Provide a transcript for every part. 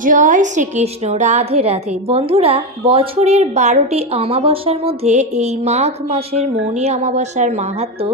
জয় শ্রীকৃষ্ণ। রাধে রাধে। বন্ধুরা, বছরের 12টি অমাবস্যার মধ্যে এই মাঘ মাসের মৌনী অমাবস্যার মাহাত্ম্য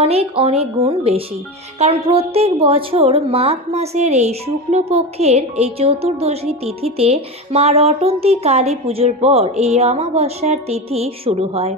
অনেক অনেক গুণ বেশি। কারণ প্রত্যেক বছর মাঘ মাসের এই শুক্লপক্ষের এই চতুর্দশী তিথিতে মা রটন্তী কালী পুজোর পর এই অমাবস্যার তিথি শুরু হয়।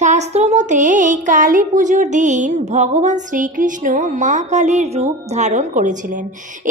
শাস্ত্রমতে এই কালী পুজোর দিন ভগবান শ্রীকৃষ্ণ মা কালীর রূপ ধারণ করেছিলেন।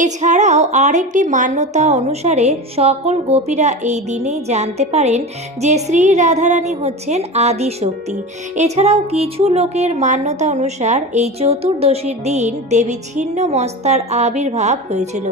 এছাড়াও আরেকটি মান্যতা অনুসারে সকল গোপীরা এই দিনেই জানতে পারেন যে শ্রী রাধারানী হচ্ছেন আদি শক্তি। এছাড়াও কিছু লোকের মান্যতা অনুসার এই চতুর্দশীর দিন দেবী ছিন্ন মস্তার আবির্ভাব হয়েছিল।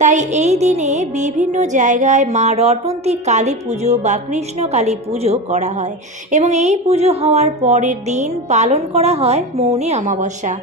তাই এই দিনে বিভিন্ন জায়গায় মা রটন্তী কালী পুজো বা কৃষ্ণ কালী পুজো করা হয় এবং এই পুজো হওয়ার পরের দিন পালন করা হয় মৌনী অমাবস্যা,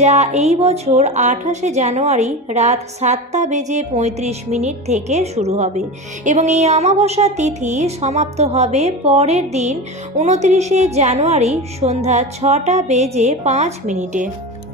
যা এই বছর 28শে জানুয়ারি রাত 7:35 থেকে শুরু হবে এবং এই অমাবস্যা তিথি সমাপ্ত হবে পরের দিন 29শে জানুয়ারি সন্ধ্যা 6:05।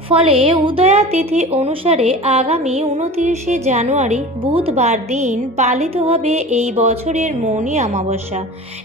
ফলে উদয়া তিথি অনুসারে আগামী 29শে জানুয়ারি বুধবার দিন পালিত হবে এই বছরের মৌনী অমাবস্যা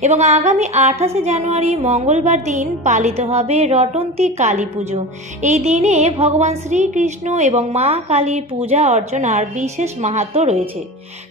এবং আগামী 28শে জানুয়ারি মঙ্গলবার দিন পালিত হবে রটন্তী কালী পুজো। এই দিনে ভগবান শ্রীকৃষ্ণ এবং মা কালীর পূজা অর্চনার বিশেষ মাহাত্ম্য রয়েছে।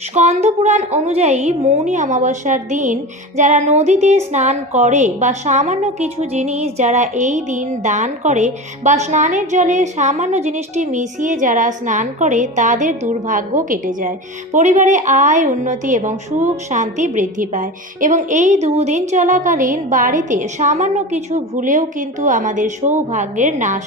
স্কন্দ পুরাণ অনুযায়ী মৌনী অমাবস্যার দিন যারা নদীতে স্নান করে বা সামান্য কিছু জিনিস যারা এই দিন দান করে বা স্নানের জলে সামান্য জিনিসটি মিশিয়ে যারা স্নান করে তাদের দুর্ভাগ্য কেটে যায়, পরিবারে আয় উন্নতি এবং সুখ শান্তি বৃদ্ধি পায় এবং এই দুদিন চলাকালীন বাড়িতে সামান্য কিছু ভুলেও কিন্তু আমাদের সৌভাগ্যের নাশ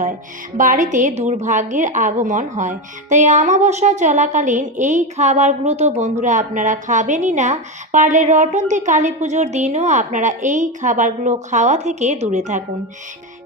হয়, বাড়িতে দুর্ভাগ্যের আগমন হয়। তাই অমাবস্যা চলাকালীন এই খাবারগুলো তো বন্ধুরা আপনারা খাবেনই না, পারলে রটন্তী কালী পুজোর দিনও আপনারা এই খাবারগুলো খাওয়া থেকে দূরে থাকুন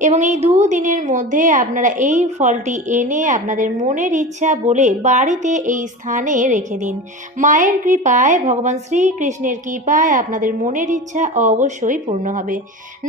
এবং এই দুদিনের মধ্যে আপনারা এই ফলটি এনে আপনাদের মনের ইচ্ছা বলে বাড়িতে এই স্থানে রেখে দিন। মায়ের কৃপায়, ভগবান শ্রীকৃষ্ণের কৃপায় আপনাদের মনের ইচ্ছা অবশ্যই পূর্ণ হবে।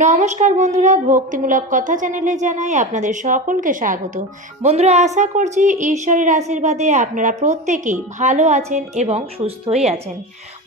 নমস্কার বন্ধুরা, ভক্তিমূলক কথা চ্যানেলে জানাই আপনাদের সকলকে স্বাগত। বন্ধুরা, আশা করছি ঈশ্বরের আশীর্বাদে আপনারা প্রত্যেকেই ভালো আছেন এবং সুস্থই আছেন।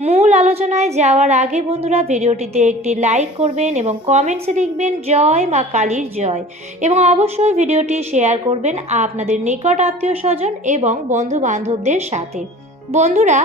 মূল আলোচনায় যাওয়ার আগে বন্ধুরা, ভিডিওটিতে একটি লাইক করবেন এবং কমেন্টসে লিখবেন জয় মা কালীর জয় এবং অবশ্যই ভিডিওটি শেয়ার করবেন আপনাদের নিকট আত্মীয় স্বজন এবং বন্ধু বান্ধবদের সাথে। বন্ধুরা,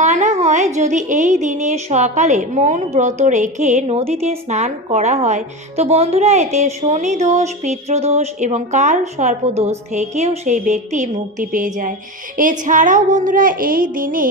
মানা হয় যদি এই দিনে সকালে মৌন ব্রত রেখে নদীতে স্নান করা হয় তো বন্ধুরা এতে শনি দোষ, পিতৃদোষ এবং কাল সর্পদোষ থেকেও সেই ব্যক্তি মুক্তি পেয়ে যায়। এছাড়াও বন্ধুরা এই দিনে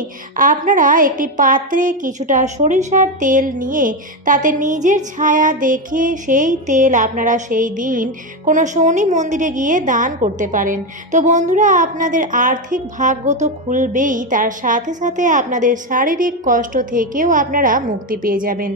আপনারা একটি পাত্রে কিছুটা সরিষার তেল নিয়ে তাতে নিজের ছায়া দেখে সেই তেল আপনারা সেই দিন কোনো শনি মন্দিরে গিয়ে দান করতে পারেন। তো বন্ধুরা, আপনাদের আর্থিক ভাগ্য তো খুলবেই, তার সাথে সাথে আপনাদের শারীরিক কষ্ট থেকেও আপনারা মুক্তি পেয়ে যাবেন।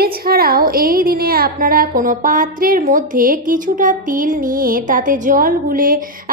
এছাড়াও এই দিনে আপনারা কোনো পাত্রের মধ্যে কিছুটা তিল নিয়ে তাতে জল গুলে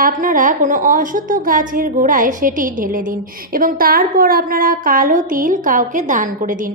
আপনারা কোনো অশ্বত্থ গাছের গোড়ায় সেটি ঢেলে দিন এবং তারপর আপনারা কালো তিল কাউকে দান করে দিন।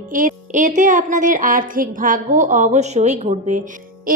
এতে আপনাদের আর্থিক ভাগ্য অবশ্যই ঘটবে।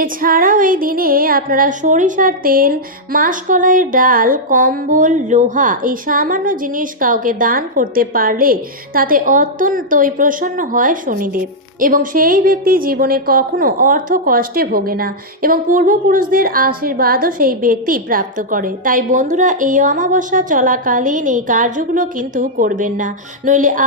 এছাড়াও এই দিনে আপনারা সরিষার তেল, মাসকলাইয়ের ডাল, কম্বল, লোহা এই সামান্য জিনিস কাউকে দান করতে পারলে তাতে অত্যন্তই প্রসন্ন হয় শনিদেব এবং সেই ব্যক্তি জীবনে কখনো অর্থ কষ্টে ভোগে না এবং পূর্বপুরুষদের আশীর্বাদও সেই ব্যক্তি প্রাপ্ত করে। তাই বন্ধুরা, এই অমাবস্যা চলাকালীন এই কার্যগুলো কিন্তু করবেন না, নইলে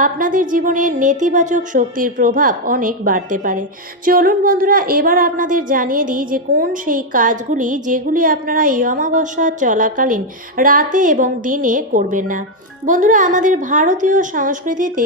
আপনাদের জীবনে নেতিবাচক শক্তির প্রভাব অনেক বাড়তে পারে। চলুন বন্ধুরা, এবার আপনাদের জানিয়ে দিই যে কোন সেই কাজগুলি যেগুলি আপনারা এই অমাবস্যা চলাকালীন রাতে এবং দিনে করবেন না। বন্ধুরা, আমাদের ভারতীয় সংস্কৃতিতে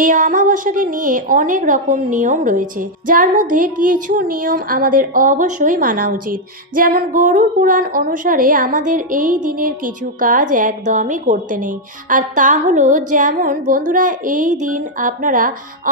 এই অমাবস্যাকে নিয়ে অনেক রকম নিয়ম রয়েছে, যার মধ্যে কিছু নিয়ম আমাদের অবশ্যই মানা উচিত। যেমন গরুড় পুরাণ অনুসারে আমাদের এই দিনের কিছু কাজ একদমই করতে নেই, আর তা হলো যেমন বন্ধুরা এই দিন আপনারা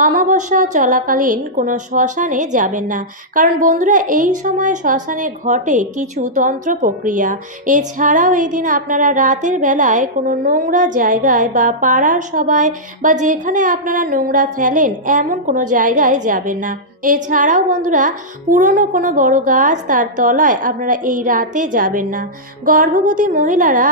অমাবস্যা চলাকালীন কোনো শ্মশানে যাবেন না, কারণ বন্ধুরা এই সময় শ্মশানে ঘটে কিছু তন্ত্র প্রক্রিয়া। এছাড়াও এই দিন আপনারা রাতের বেলায় কোনো নোংরা জায়গায় বা পাড়ার সবাই বা যেখানে আপনারা নোংরা ফেলেন এমন কোনো জায়গায় যাবেন না। এছাড়াও বন্ধুরা, পুরনো কোনো বড় গাছ তার তলায় আপনারা এই রাতে যাবেন না। গর্ভবতী মহিলারা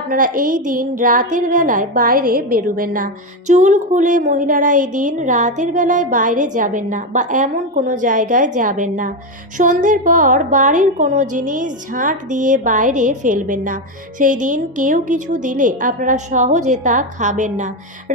আপনারা এই দিন রাতের বেলায় বাইরে বেরোবেন না। চুল খুলে মহিলারা এই দিন রাতের বেলায় বাইরে যাবেন না বা এমন কোনো জায়গায় যাবেন না। সন্ধ্যের পর বাড়ির কোনো জিনিস ঝাঁট দিয়ে বাইরে ফেলবেন না। সেই দিন কেউ কিছু দিলে আপনারা সহজে তা খাবেন না।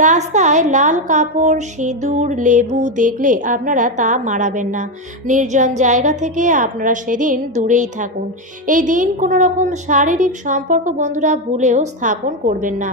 রাস্তায় লাল কাপড়, সিঁদুর, লেবু দেখলে আপনারা তা মারাবেন না। নির্জন জায়গা থেকে আপনারা সেদিন দূরেই থাকুন। এই দিন কোনো রকম শারীরিক সম্পর্ক বন্ধুরা ভুলেও স্থাপন করবেন না।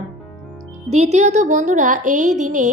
দ্বিতীয়ত বন্ধুরা, এই দিনে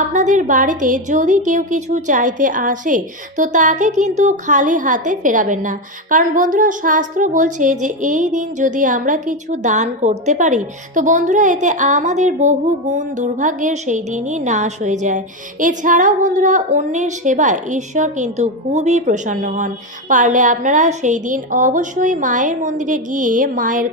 আপনাদের বাড়িতে যদি কেউ কিছু চাইতে আসে তো তাকে কিন্তু খালি হাতে ফেরাবেন না। কারণ বন্ধুরা, শাস্ত্র বলছে যে এই দিন যদি আমরা কিছু দান করতে পারি তো বন্ধুরা এতে আমাদের বহু গুণ দুর্ভাগ্যের সেই দিনই নাশ হয়ে যায়। এছাড়াও বন্ধুরা, অন্যের সেবায় ঈশ্বর কিন্তু খুবই প্রসন্ন হন। পারলে আপনারা সেই দিন অবশ্যই মায়ের মন্দিরে গিয়ে মায়ের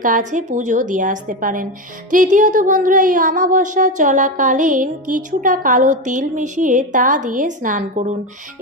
কাছে পুজো দিয়ে আসতে পারেন। তৃতীয়ত বন্ধুরা, এই অমাবস্যা চলাকালীন কিছুটা কালো তিল মিশিয়ে তা দিয়ে স্নান করুন।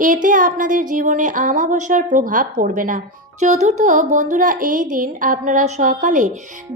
এতে আপনাদের জীবনে অমাবস্যার প্রভাব পড়বে না। চতুর্থ বন্ধুরা, এই দিন আপনারা সকালে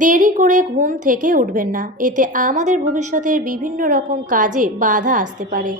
দেরি করে ঘুম থেকে উঠবেন না। এতে আমাদের ভবিষ্যতের বিভিন্ন রকম কাজে বাধা আসতে পারে।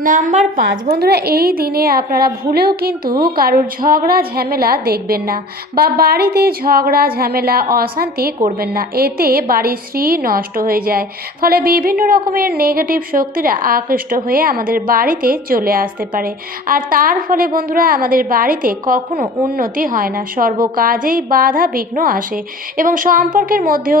নাম্বার 5 বন্ধুরা, এই দিনে আপনারা ভুলেও কিন্তু কারোর ঝগড়া ঝামেলা দেখবেন না বা বাড়িতে ঝগড়া ঝামেলা অশান্তি করবেন না। এতে বাড়ির শ্রী নষ্ট হয়ে যায়। ফলে বিভিন্ন রকমের নেগেটিভ শক্তিরা আকৃষ্ট হয়ে আমাদের বাড়িতে চলে আসতে পারে। আর তার ফলে বন্ধুরা আমাদের বাড়িতে কখনো উন্নতি হয় না। সর্বকাজেই বাধা বিঘ্ন আসে এবং সম্পর্কের মধ্যেও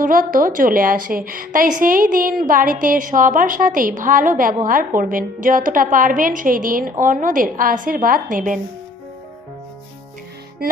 দূরত্ব চলে আসে। তাই সেই দিন বাড়িতে সবার সাথেই ভালো ব্যবহার করবেন। যতটা পারবেন সেই দিন অন্যদের আশীর্বাদ নেবেন।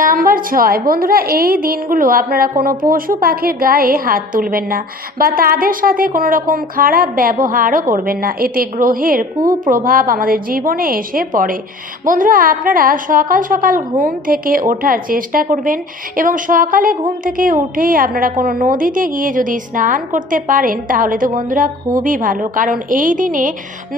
নাম্বার 6 বন্ধুরা, এই দিনগুলো আপনারা কোনো পশু পাখির গায়ে হাত তুলবেন না বা তাদের সাথে কোনো রকম খারাপ ব্যবহারও করবেন না। এতে গ্রহের কুপ্রভাব আমাদের জীবনে এসে পড়ে। বন্ধুরা, আপনারা সকাল সকাল ঘুম থেকে ওঠার চেষ্টা করবেন এবং সকালে ঘুম থেকে উঠেই আপনারা কোনো নদীতে গিয়ে যদি স্নান করতে পারেন তাহলে তো বন্ধুরা খুবই ভালো। কারণ এই দিনে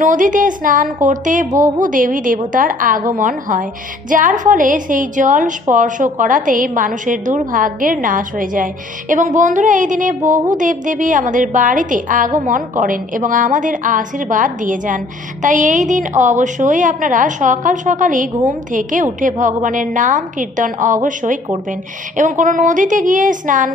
নদীতে স্নান করতে বহু দেবী দেবতার আগমন হয়, যার ফলে সেই জল স্পর্শ করাতেই মানুষের দুর্ভাগ্যের নাশ হয়ে যায়। এবং বন্ধুরা, এই দিনে বহু দেবদেবী আমাদের বাড়িতে আগমন করেন এবং আমাদের আশীর্বাদ দিয়ে যান। তাই এই দিন অবশ্যই আপনারা সকাল সকালই ঘুম থেকে উঠে ভগবানের নাম কীর্তন অবশ্যই করবেন এবং কোনো নদীতে গিয়ে স্নান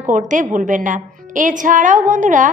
করতে ভুলবেন না। এছাড়াও বন্ধুরা,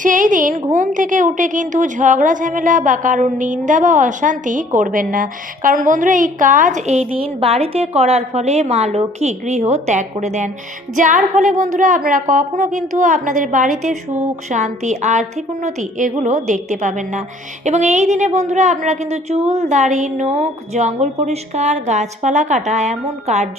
সেই দিন ঘুম থেকে উঠে কিন্তু ঝগড়া ঝামেলা বা কারোর নিন্দা বা অশান্তি করবেন না। কারণ বন্ধুরা, এই কাজ এই দিন বাড়িতে করার ফলে মা লক্ষ্মী গৃহ ত্যাগ করে দেন, যার ফলে বন্ধুরা আপনারা কখনো কিন্তু আপনাদের বাড়িতে সুখ শান্তি আর্থিক উন্নতি এগুলো দেখতে পাবেন না। এবং এই দিনে বন্ধুরা আপনারা কিন্তু চুল দাড়ি নখ জঙ্গল পরিষ্কার গাছপালা কাটা এমন কার্য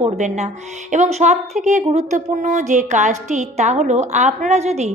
করবেন না। এবং সব থেকে গুরুত্বপূর্ণ যে কাজটি তা হলো, আপনারা যদি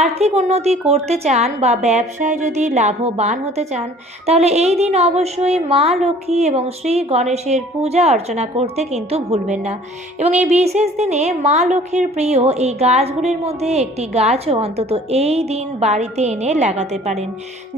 আর্থিক উন্নতি করতে চান বা ব্যবসায় যদি লাভবান হতে চান তাহলে এই দিন অবশ্যই মা লক্ষ্মী এবং শ্রী গণেশের পূজা অর্চনা করতে কিন্তু ভুলবেন না। এবং এই বিশেষ দিনে মা লক্ষ্মীর প্রিয় এই গাছগুলির মধ্যে একটি গাছও অন্তত এই দিন বাড়িতে এনে লাগাতে পারেন,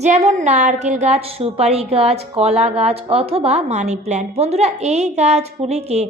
যেমন নারকেল গাছ, সুপারি গাছ, কলা গাছ অথবা মানি প্ল্যান্ট। বন্ধুরা, এই গাছগুলিকে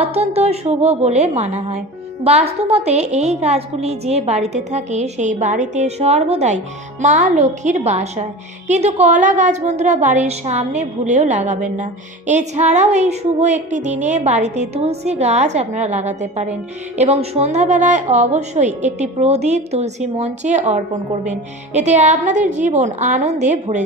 অত্যন্ত শুভ বলে মানা হয়। বাস্তুমতে এই গাছগুলি যে বাড়িতে থাকে সেই বাড়িতে সর্বদাই মা লক্ষ্মীর বাস হয়। কিন্তু কলা গাছ বন্ধুরা বাড়ির সামনে ভুলেও লাগাবেন না। এছাড়াও এই শুভ একটি দিনে বাড়িতে তুলসী গাছ আপনারা লাগাতে পারেন এবং সন্ধ্যাবেলায় অবশ্যই একটি প্রদীপ তুলসী মঞ্চে অর্পণ করবেন। এতে আপনাদের জীবন আনন্দে ভরে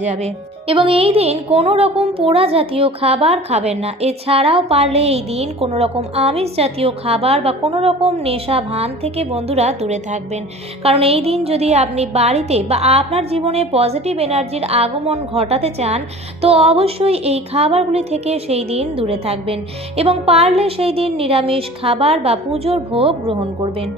যাবে। এবং এই দিন কোনো রকম পোড়া জাতীয় খাবার খাবেন না। এছাড়াও পারলে এই দিন কোনো রকম আমিষ জাতীয় খাবার বা কোনো রকম নেশা ভান থেকে বন্ধুরা দূরে থাকবেন। কারণ এই দিন যদি আপনি বাড়িতে বা আপনার জীবনে পজিটিভ এনার্জির আগমন ঘটাতে চান তো অবশ্যই এই খাবারগুলি থেকে সেই দিন দূরে থাকবেন এবং পারলে সেই দিন নিরামিষ খাবার বা পুজোর ভোগ গ্রহণ করবেন।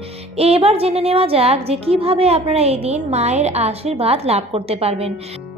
এবার জেনে নেওয়া যাক যে কিভাবে আপনারা এই দিন মায়ের আশীর্বাদ লাভ করতে পারবেন।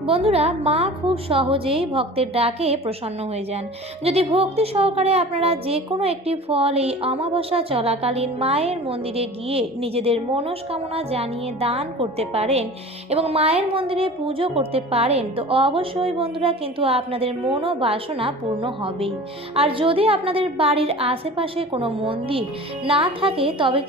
বন্ধুরা, মা খুব সহজেই ভক্তের ডাকে প্রসন্ন হয়ে যান। যদি ভক্তি সহকারে আপনারা যে কোনো একটি ফল এই অমাবস্যা চলাকালীন মায়ের মন্দিরে গিয়ে নিজেদের মনস্কামনা জানিয়ে দান করতে পারেন এবং মায়ের মন্দিরে পুজো করতে পারেন, তো অবশ্যই বন্ধুরা কিন্তু আপনাদের মনোবাসনা পূর্ণ হবেই। আর যদি আপনাদের বাড়ির আশেপাশে কোনো মন্দির না থাকে, তবে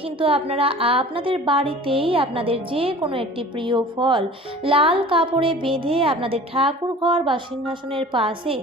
কিন্তু আপনারা আপনাদের বাড়িতেই আপনাদের যে কোনো একটি প্রিয় ফল লাল কাপড়ে বেঁধে আপনাদের ঠাকুর ঘর বা সিংহাসনের পাশে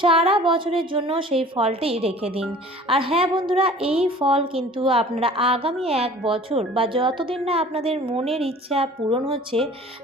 সারা বছরের জন্য সেই ফলটি রেখে দিন। আর হ্যাঁ বন্ধুরা, এই ফল কিন্তু আপনারা আগামী 1 বছর বা যতদিন না আপনাদের মনের ইচ্ছা পূরণ হচ্ছে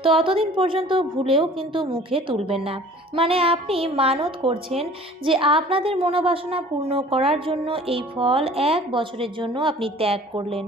ততদিন পর্যন্ত ভুলেও কিন্তু মুখে তুলবেন না। মানে আপনি মানত করছেন যে আপনাদের মনোবাসনা পূর্ণ করার জন্য এই ফল 1 বছরের জন্য আপনি ত্যাগ করলেন।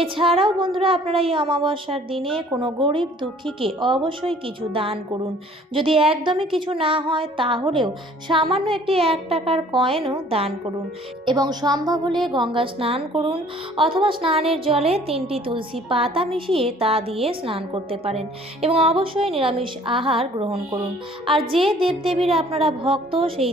এছাড়াও বন্ধুরা, আপনারা এই অমাবস্যার দিনে কোনো গরিব দুঃখীকে অবশ্যই কিছু দান করুন। যদি একদমই কিছু না হয় তাহলেও সামান্য একটি 1 টাকার কয়েনও দান করুন এবং সম্ভব হলে গঙ্গা স্নান করুন, অথবা স্নানের জলে 3টি তুলসী পাতা মিশিয়ে তা দিয়ে স্নান করতে পারেন এবং অবশ্যই নিরামিষ আহার গ্রহণ করুন। আর যে দেবদেবীর আপনারা ভক্ত সেই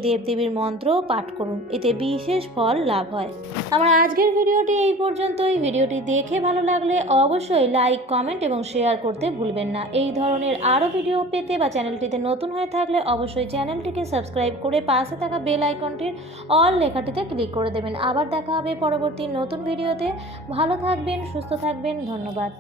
দেবদেবীর মন্ত্র পাঠ করুন, এতে বিশেষ ফল লাভ হয়। আমার আজকের ভিডিওটি এই পর্যন্তই। ভিডিওটি দেখে ভালো লাগলে অবশ্যই লাইক, কমেন্ট এবং শেয়ার করতে ভুলবেন না। এই ধরনের আরও ভিডিও পেতে বা চ্যানেলটিতে নতুন হয়ে থাকলে অবশ্যই চ্যানেলটিকে সাবস্ক্রাইব করে পাশে থাকা বেল আইকনটির অল লেখাটিতে ক্লিক করে দেবেন। আবার দেখা হবে পরবর্তী নতুন ভিডিওতে। ভালো থাকবেন, সুস্থ থাকবেন, ধন্যবাদ।